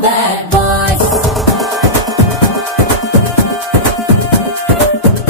bad boys.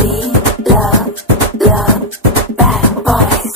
We love bad boys.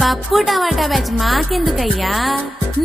పప్పు టమాటా batch మాకెందుకయ్యా,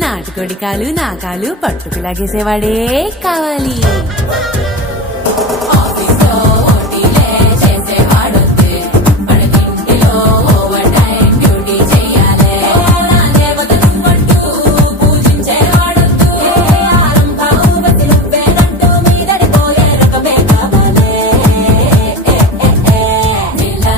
నాటుకోడి కాలు నా కాలు పట్టుకు లాగేసేవాడే కావాలి.